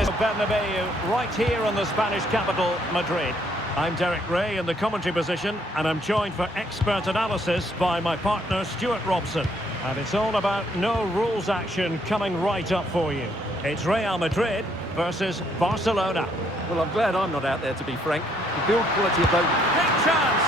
is Bernabeu, right here in the Spanish capital, Madrid. I'm Derek Ray in the commentary position, and I'm joined for expert analysis by my partner, Stuart Robson. And it's all about no rules action coming right up for you. It's Real Madrid versus Barcelona. Well, I'm glad I'm not out there, to be frank. The build quality of those... Big chance!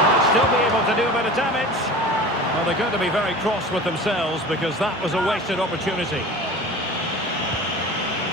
Might still be able to do a bit of damage. Well, they're going to be very cross with themselves because that was a wasted opportunity.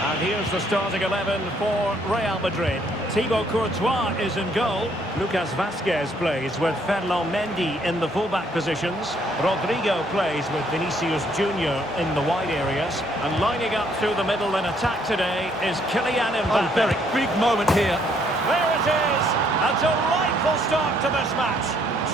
And here's the starting 11 for Real Madrid. Thibaut Courtois is in goal. Lucas Vazquez plays with Ferland Mendy in the fullback positions. Rodrigo plays with Vinicius Junior in the wide areas. And lining up through the middle in attack today is Kylian Mbappe. Oh, Derek, big moment here. There it is! A delightful start to this match.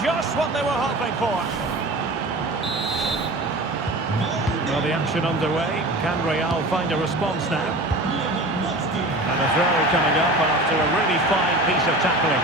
Just what they were hoping for. Well, the action underway. Can Real find a response now? And a throw coming up after a really fine piece of tackling.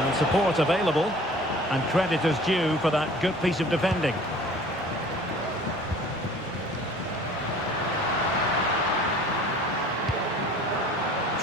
And support available. And credit is due for that good piece of defending.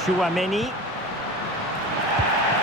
Tchouaméni.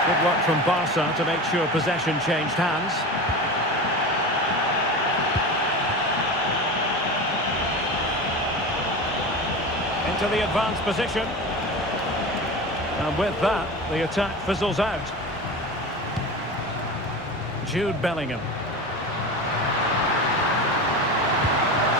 Good work from Barca to make sure possession changed hands. Into the advanced position. And with that, the attack fizzles out. Jude Bellingham.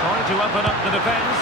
Trying to open up the defence.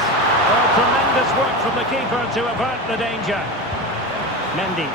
Oh, tremendous work from the keeper to avert the danger. Mendy.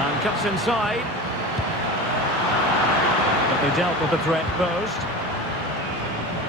And cuts inside. But they dealt with the threat posed.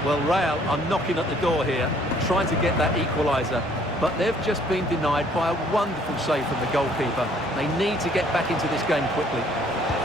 Well, Real are knocking at the door here, trying to get that equaliser. But they've just been denied by a wonderful save from the goalkeeper. They need to get back into this game quickly.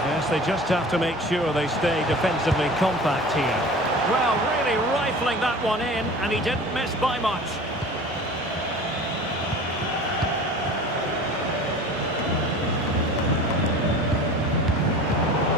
Yes, they just have to make sure they stay defensively compact here. Well, really rifling that one in, and he didn't miss by much.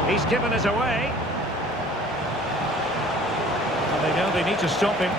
He's given us away. And they know they need to stop him.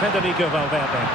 Federico Valverde.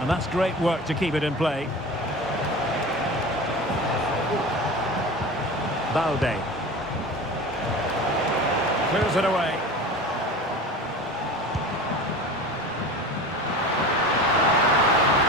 And that's great work to keep it in play. Balde. Clears it away.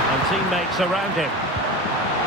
And teammates around him.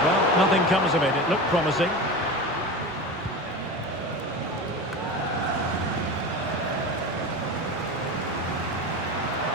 Well, nothing comes of it. It looked promising.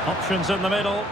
Options in the middle.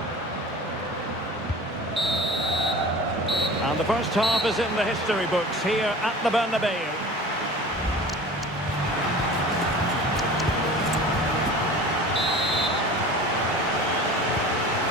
And the first half is in the history books here at the Bernabeu.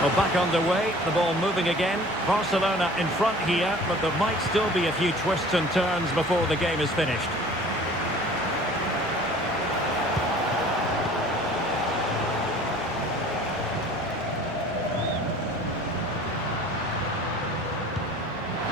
Well, back underway, the ball moving again. Barcelona in front here, but there might still be a few twists and turns before the game is finished.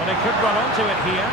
Well, he could run onto it here.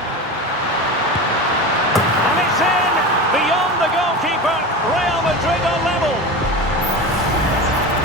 And it's in! Beyond the goalkeeper, Real Madrid are level.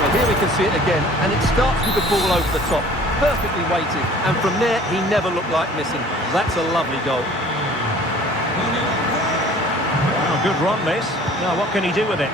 Well, here we can see it again, and it starts with the ball over the top, perfectly weighted, and from there he never looked like missing. That's a lovely goal. Oh, good run this. Now what can he do with it?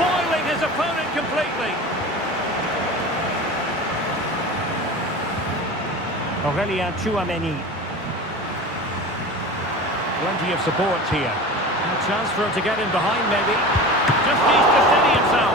Foiling his opponent completely. Aurélien Tchouaméni. Plenty of support here. A chance for him to get in behind maybe. Just needs to steady himself.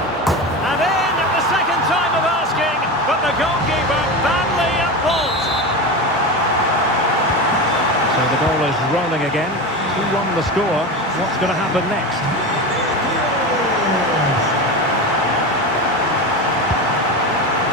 And in at the second time of asking, but the goalkeeper badly at fault. So the ball is rolling again. 2-1 the score. What's going to happen next?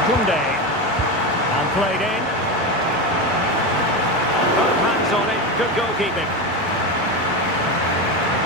Koundé. And played in. Both hands on it. Good goalkeeping.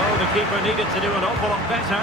Oh, the goalkeeper needed to do an awful lot better.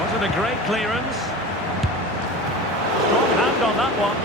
Wasn't a great clearance. Strong hand on that one.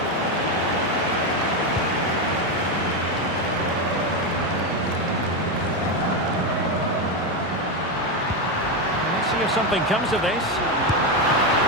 Let's see if something comes of this.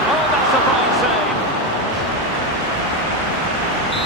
Oh, that's a fine save.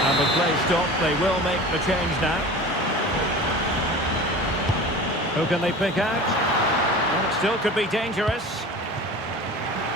And with play stopped, they will make the change now. Who can they pick out? Well, it still could be dangerous.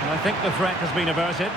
And I think the threat has been averted.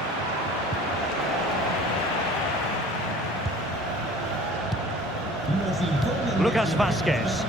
Lucas Vazquez.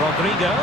Rodrigo.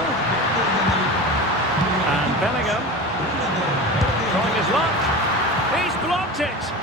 And Bellingham. Trying his luck. He's blocked it.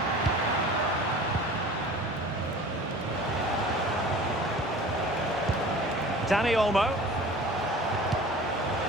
Dani Olmo.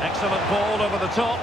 Excellent ball over the top.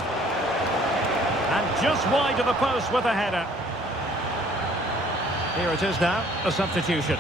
And just wide of the post with a header. Here it is now, a substitution.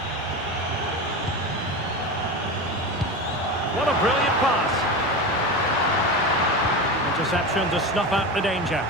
What a brilliant pass. Interception to snuff out the danger.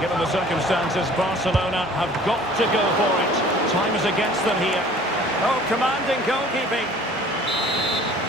Given the circumstances, Barcelona have got to go for it. Time is against them here. Oh, commanding goalkeeping.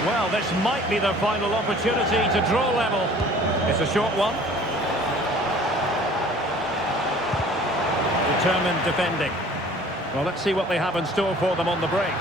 Well, this might be their final opportunity to draw level. It's a short one. Determined defending. Well, let's see what they have in store for them on the break.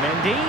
Mendy.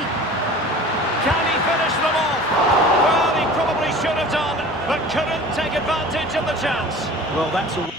Can he finish them off? Well, he probably should have done, but couldn't take advantage of the chance. Well, that's a...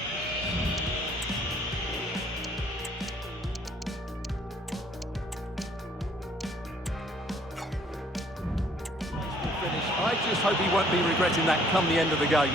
finish. I just hope he won't be regretting that come the end of the game.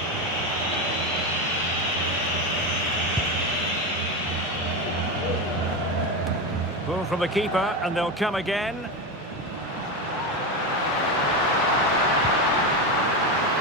Ball from the keeper, and they'll come again.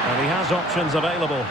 And he has options available.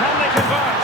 Can they convert?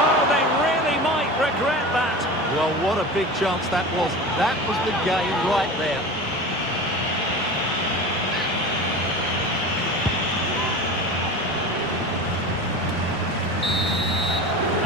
Oh, they really might regret that. Well, what a big chance that was. That was the game right there.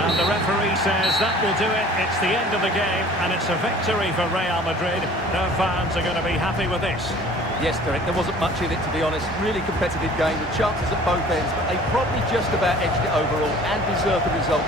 And the referee says that will do it. It's the end of the game, and it's a victory for Real Madrid. Their fans are going to be happy with this. Yes, Derek, there wasn't much in it, to be honest. Really competitive game with chances at both ends, but they probably just about edged it overall and deserved the result.